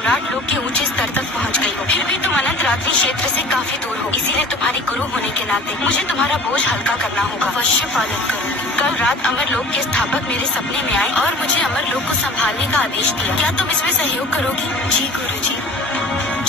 सम्राट लोक के ऊंचे स्तर तक पहुंच गई हो, फिर भी तुम अनंत रात्रि क्षेत्र से काफी दूर हो। इसीलिए तुम्हारी गुरु होने के नाते मुझे तुम्हारा बोझ हल्का करना होगा। अवश्य पालन करूंगी। कल रात अमर लोक के स्थापक मेरे सपने में आए और मुझे अमर लोक को संभालने का आदेश दिया। क्या तुम इसमें सहयोग करोगी? जी गुरुजी,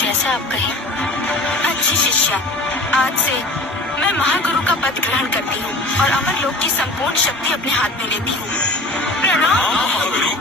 जैसा आप कहें। अच्छी शिष्या, आज से मैं महागुरु का पद ग्रहण करती हूँ और अमर लोक की संपूर्ण शक्ति अपने हाथ में लेती हूँ। प्रणाम महागुरु।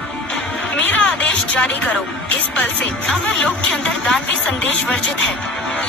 मेरा आदेश जारी करो। इस पल से अमर लोक के अंदर दानवी संदेश वर्जित है।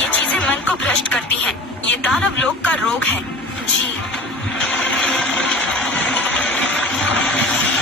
ये चीजें मन को भ्रष्ट करती हैं। ये दानव लोक का रोग है। जी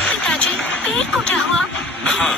पिताजी, पेट को क्या हुआ? हाँ,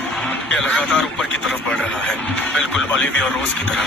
ये लगातार ऊपर की तरफ बढ़ रहा है, बिल्कुल ओलिविया रोज की तरह।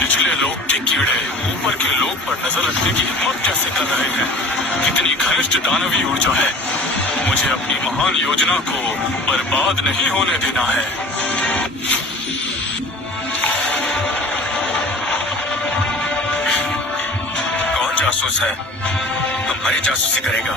निचले लोक के कीड़े ऊपर के लोक पर नजर रखने की हिम्मत कैसे कर रहे हैं? कितनी घनिष्ठ दानवी ऊर्जा है। मुझे अपनी महान योजना को बर्बाद नहीं होने देना है। कौन जासूस है? हमारी जासूसी करेगा।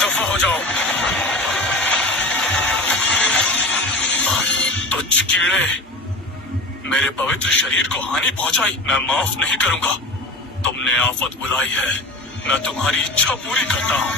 दफा हो जाओ। तुच्छ कीड़े, मेरे पवित्र शरीर को हानि पहुंचाई, मैं माफ नहीं करूंगा। तुमने आफत बुलाई है, मैं तुम्हारी इच्छा पूरी करता हूँ।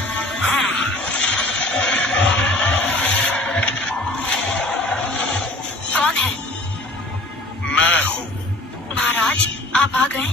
कौन है? मैं हूँ। महाराज, आप आ गए।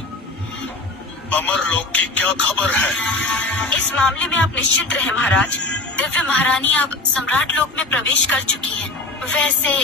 अमर लोक की क्या खबर है? इस मामले में आप निश्चिंत रहे महाराज। दिव्य महारानी अब सम्राट लोक में प्रवेश कर चुकी है। वैसे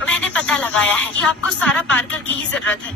मैंने पता लगाया है कि आपको सारा पारकर की ही जरूरत है,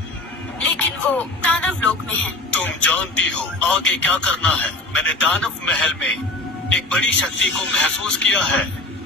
लेकिन वो दानव लोक में है। तुम जानती हो आगे क्या करना है। मैंने दानव महल में एक बड़ी शक्ति को महसूस किया है,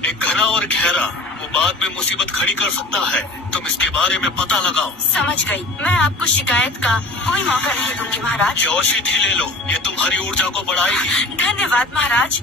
एक घना और गहरा। वो बाद में मुसीबत खड़ी कर सकता है। तुम इसके बारे में पता लगाओ। समझ गई। मैं आपको शिकायत का कोई मौका नहीं दूंगी महाराज। जो औषधि ले लो, ये तुम्हारी ऊर्जा को बढ़ाएगी। धन्यवाद महाराज।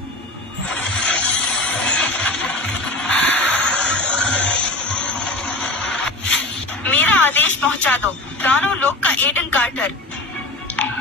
मेरा आदेश पहुंचा दो। दानव लोक का एडन कार्टर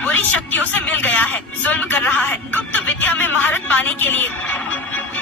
बुरी शक्तियों से मिल गया है, जुल्म कर रहा है। गुप्त विद्या में महारत पाने के लिए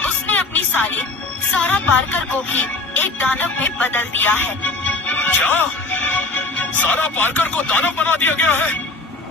उसने अपनी साली सारा पारकर को भी एक दानव में बदल दिया है। क्या? सारा पारकर को दानव बना दिया गया है?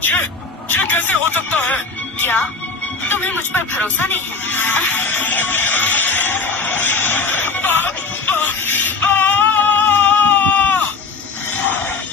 ये कैसे हो सकता है? क्या तुम्हें मुझ पर भरोसा नहीं है?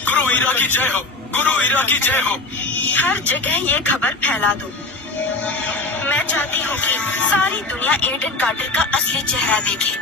गुरु ईरा की जय हो, गुरु ईरा की जय हो। हर जगह ये खबर फैला दो। मैं चाहती हूँ कि सारी दुनिया एडन कार्टर का असली चेहरा देखे।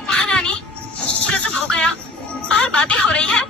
महारानी, गजब हो गया। बाहर बातें हो रही हैं।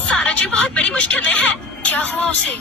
सारा जी बहुत बड़ी मुश्किल में है। क्या हुआ उसे?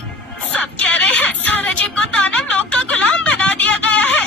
सब कह रहे हैं सारा जी को दानव लोक का गुलाम बना दिया गया है।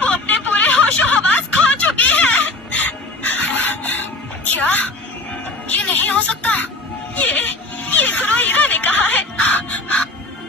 वो अपने पूरे होशो हवास खो चुकी है। क्या? ये नहीं हो सकता। ये गुरु ईरा ने कहा है।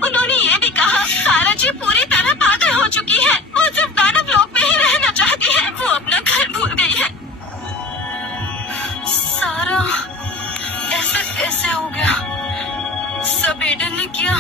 उन्होंने ये भी कहा सारा जी पूरी तरह पागल हो चुकी है। वो सिर्फ दानव लोक में ही रहना चाहती है। वो अपना घर भूल गई है। सारा ऐसा कैसे हो गया? सब एडन ने किया।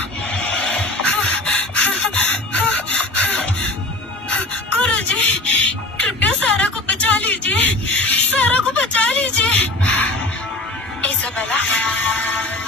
गुरुजी, कृपया सारा को बचा लीजिए। सारा को बचा लीजिए। इसाबेला,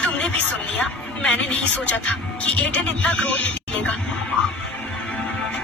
तुमने भी सुन लिया। मैंने नहीं सोचा था कि एडन इतना क्रोध निकलेगा।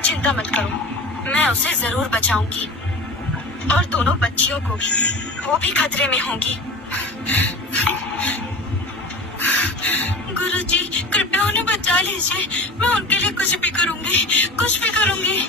चिंता मत करो, मैं उसे जरूर बचाऊंगी और दोनों बच्चियों को भी। वो भी खतरे में होंगी। गुरुजी, कृपया उन्हें बचा लीजिए। मैं उनके लिए कुछ भी करूंगी, कुछ भी करूंगी।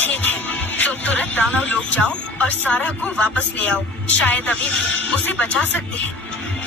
ठीक है, तुम तुरंत दानव लोक जाओ और सारा को वापस ले आओ। शायद अभी भी उसे बचा सकते हैं।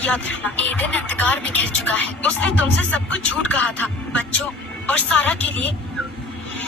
याद रखना, एडन अंधकार में घिर चुका है। उसने तुमसे सब कुछ झूठ कहा था। बच्चों और सारा के लिए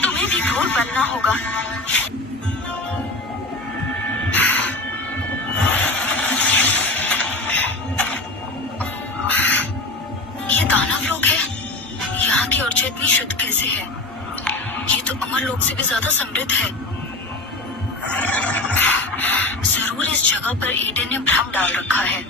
तुम्हें भी घोर बनना होगा। ये दानव लोक है। यहाँ की ऊर्जा इतनी शुद्ध कैसे है? ये तो अमर लोक से भी ज्यादा समृद्ध है। जरूर इस जगह पर एडन ने भ्रम डाल रखा है।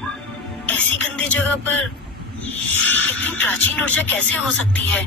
ऐसी गंदी जगह पर इतनी प्राचीन ऊर्जा कैसे हो सकती है?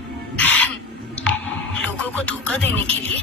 लोगों को धोखा देने के लिए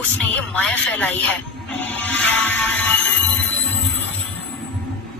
उसने ये माया फैलाई है।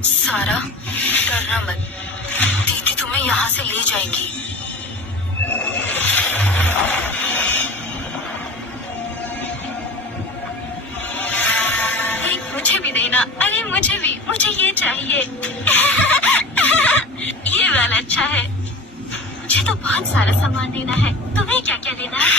सारा, डरना मत, दीदी तुम्हें यहाँ से ले जाएगी। मुझे भी देना। अरे मुझे भी, मुझे ये चाहिए। ये वाला अच्छा है। मुझे तो बहुत सारा सामान लेना है। तुम्हें क्या क्या लेना है?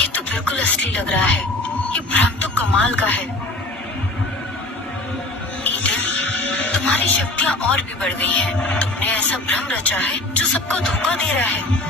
ये तो बिल्कुल असली लग रहा है। ये भ्रम तो कमाल का है। ईडन, तुम्हारी शक्तियाँ और भी बढ़ गई हैं। तुमने ऐसा भ्रम रचा है जो सबको धोखा दे रहा है।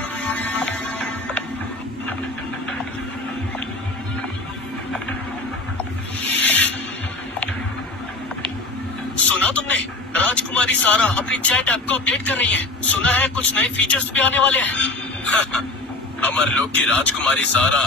सुना तुमने? राजकुमारी सारा अपनी चैट ऐप को अपडेट कर रही है। सुना है कुछ नए फीचर्स भी आने वाले हैं। अमरलोक की राजकुमारी सारा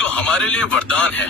तो हमारे लिए वरदान है।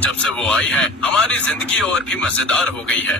जब से वो आई है हमारी जिंदगी और भी मजेदार हो गई है।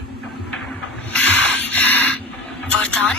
वरदान?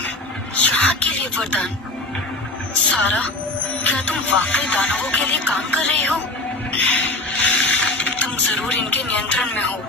यहाँ के लिए वरदान? सारा, क्या तुम वाकई दानवों के लिए काम कर रही हो? तुम जरूर इनके नियंत्रण में हो।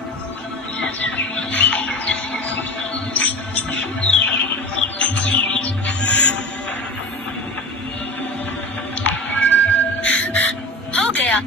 हो गया।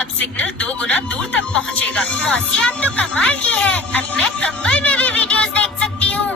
अब सिग्नल 2 गुना दूर तक पहुँचेगा। मौसी आप तो कमाल की है। अब मैं कंबल में भी वीडियोस देख सकती हूँ।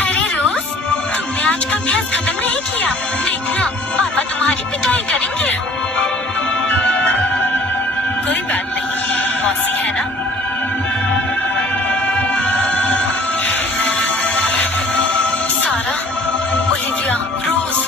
अरे रोज, तुमने आज का अभ्यास खत्म नहीं किया। देखना, पापा तुम्हारी पिटाई करेंगे। कोई बात नहीं, मौसी है ना। सारा, ओलिविया, रोज।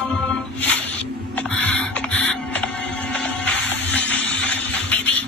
दीदी,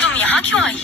तुम यहाँ क्यों आई?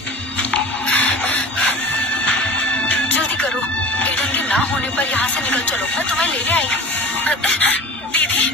जल्दी करो, एडन के ना होने पर यहाँ से निकल चलो। मैं तुम्हें लेने आई हूँ। दीदी,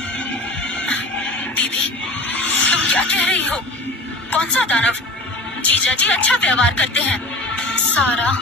दीदी, तुम क्या कह रही हो? कौन सा दानव? जीजा जी अच्छा व्यवहार करते हैं। सारा,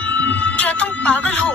क्या तुम पागल हो?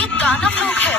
ये दानव लोग है,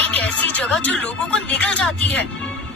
एक ऐसी जगह जो लोगों को निगल जाती है।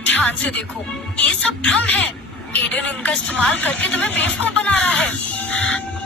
ध्यान से देखो, ये सब भ्रम है। एडन इनका इस्तेमाल करके तुम्हें बेवकूफ बना रहा है।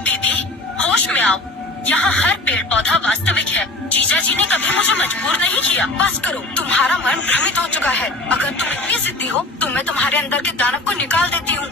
दीदी, होश में आओ। यहाँ हर पेड़ पौधा वास्तविक है। जीजा जी ने कभी मुझे मजबूर नहीं किया। बस करो, तुम्हारा मन भ्रमित हो चुका है। अगर तुम इतनी जिद्दी हो तो मैं तुम्हारे अंदर के दानव को निकाल देती हूँ।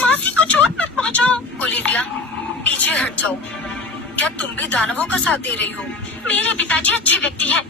मासी को चोट मत पहुँचाओ। ओलिविया, पीछे हट जाओ। क्या तुम भी दानवों का साथ दे रही हो? मेरे पिताजी अच्छे व्यक्ति हैं।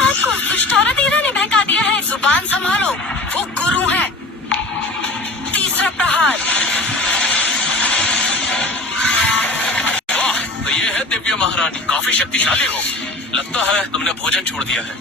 आपको दुष्ट औरत हीरा ने बहका दिया है। जुबान संभालो, वो गुरु हैं। तीसरा प्रहार। वाह, तो ये है दिव्य महारानी। काफी शक्तिशाली हो। लगता है तुमने भोजन छोड़ दिया है।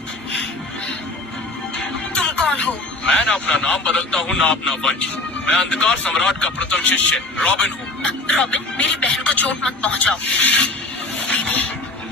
तुम कौन हो? मैं ना अपना नाम बदलता हूँ ना अपना वंश। मैं अंधकार सम्राट का प्रथम शिष्य रॉबिन हूँ। रॉबिन, मेरी बहन को चोट मत पहुँचाओ। दीदी,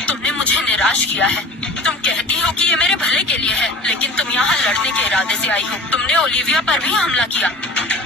तुमने मुझे निराश किया है। तुम कहती हो कि ये मेरे भले के लिए है, लेकिन तुम यहाँ लड़ने के इरादे से आई हो। तुमने ओलिविया पर भी हमला किया।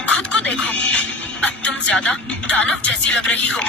खुद को देखो, अब तुम ज्यादा दानव जैसी लग रही हो।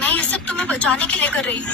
मैं ये सब तुम्हें बचाने के लिए कर रही हूँ।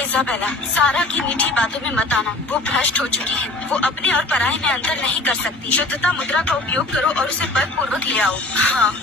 इजाबेला, सारा की मीठी बातों में मत आना। वो भ्रष्ट हो चुकी है। वो अपने और पराये में अंतर नहीं कर सकती। शुद्धता मुद्रा का उपयोग करो और उसे बलपूर्वक ले आओ। हाँ,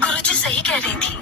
गुरुजी सही कह रही थी।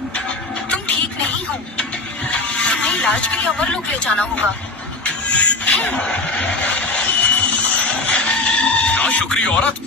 तुम ठीक नहीं हो। तुम्हें इलाज के लिए अमरलोक ले जाना होगा। नाशुक्री औरत।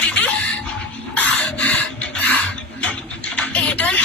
दीदी, एडन,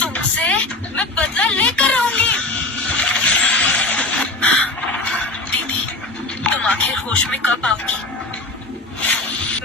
तुमसे मैं बदला लेकर रहूंगी। दीदी, तुम आखिर होश में कब आओगी?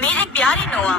मेरे प्यारे नोआ,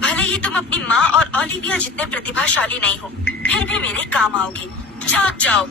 भले ही तुम अपनी माँ और ओलिविया जितने प्रतिभाशाली नहीं हो, फिर भी मेरे काम आओगे। जाग जाओ।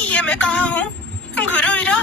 ये मैं कहाँ हूँ? गुरु हीरा,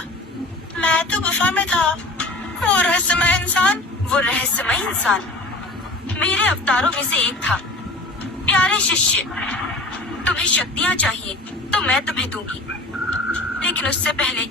मैं तो गुफा में था। वो रहस्यमय इंसान? वो रहस्यमय इंसान मेरे अवतारों में से एक था। प्यारे शिष्य, तुम्हें शक्तियाँ चाहिए तो मैं तुम्हें दूंगी, लेकिन उससे पहले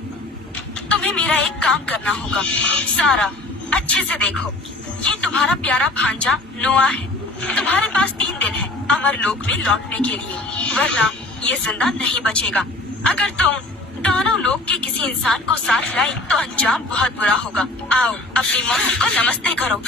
तुम्हें मेरा एक काम करना होगा। सारा, अच्छे से देखो, ये तुम्हारा प्यारा भांजा नोआ है। तुम्हारे पास 3 दिन है अमरलोक में लौटने के लिए, वरना ये जिंदा नहीं बचेगा। अगर तुम दानव लोक के किसी इंसान को साथ लाई तो अंजाम बहुत बुरा होगा। आओ अपनी मौसी को नमस्ते करो।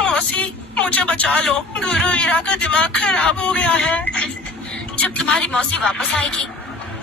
मौसी, मुझे बचा लो, गुरु ईरा का दिमाग खराब हो गया है। जब तुम्हारी मौसी वापस आएगी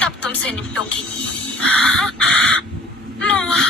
तब तुमसे निपटूंगी। नोआ,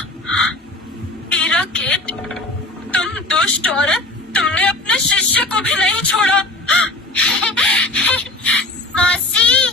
ईरा केट, तुम दुष्ट औरत, तुमने अपने शिष्य को भी नहीं छोड़ा। मौसी,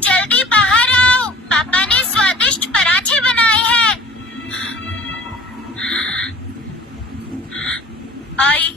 जल्दी बाहर आओ, पापा ने स्वादिष्ट पराठे बनाए हैं। आई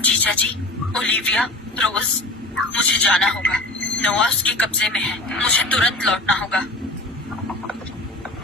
जीजा जी, ओलिविया, रोज, मुझे जाना होगा। नोआ उसके कब्जे में है, मुझे तुरंत लौटना होगा।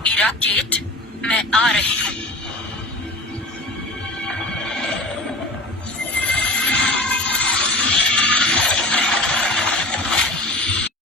ईरा केट, मैं आ रही हूँ।